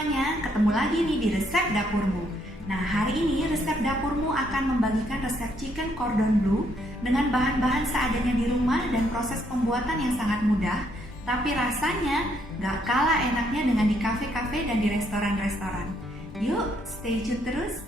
semuanya, ketemu lagi nih di Resep Dapurmu. Nah, hari ini Resep Dapurmu akan membagikan resep chicken cordon bleu dengan bahan-bahan seadanya di rumah dan proses pembuatan yang sangat mudah, tapi rasanya gak kalah enaknya dengan di kafe-kafe dan di restoran-restoran. Yuk, stay tune terus!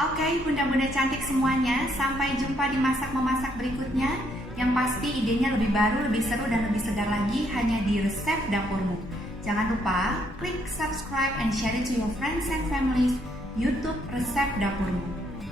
Oke, Bunda-Bunda Cantik semuanya, sampai jumpa di masak-memasak berikutnya. Yang pasti idenya lebih baru, lebih seru, dan lebih segar lagi hanya di Resep Dapurmu. Jangan lupa klik subscribe and share it to your friends and families YouTube Resep Dapurmu.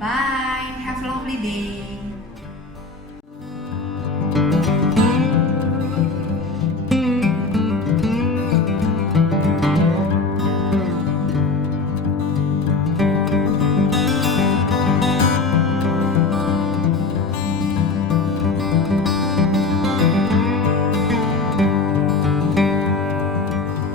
Bye, have a lovely day.